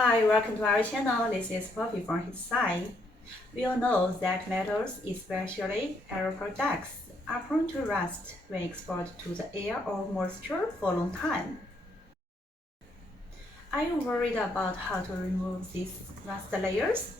Hi, welcome to our channel. This is Poppy from HeatSign. We all know that metals, especially air products, are prone to rust when exposed to the air or moisture for a long time. Are you worried about how to remove these rust layers?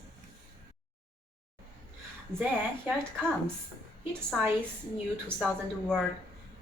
Then here it comes. HeatSign's new 2000-watt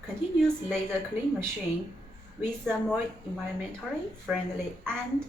continuous laser cleaning machine with a more environmentally friendly and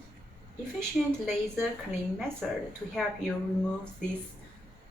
efficient laser cleaning method to help you remove this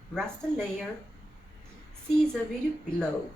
rust layer. See the video below.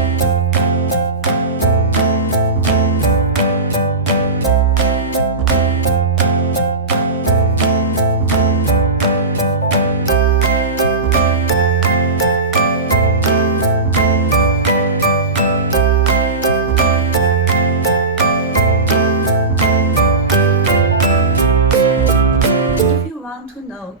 If you want to know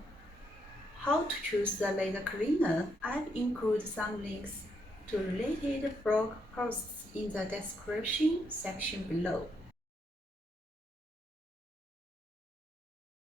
how to choose the laser cleaner, I've included some links to related blog posts in the description section below.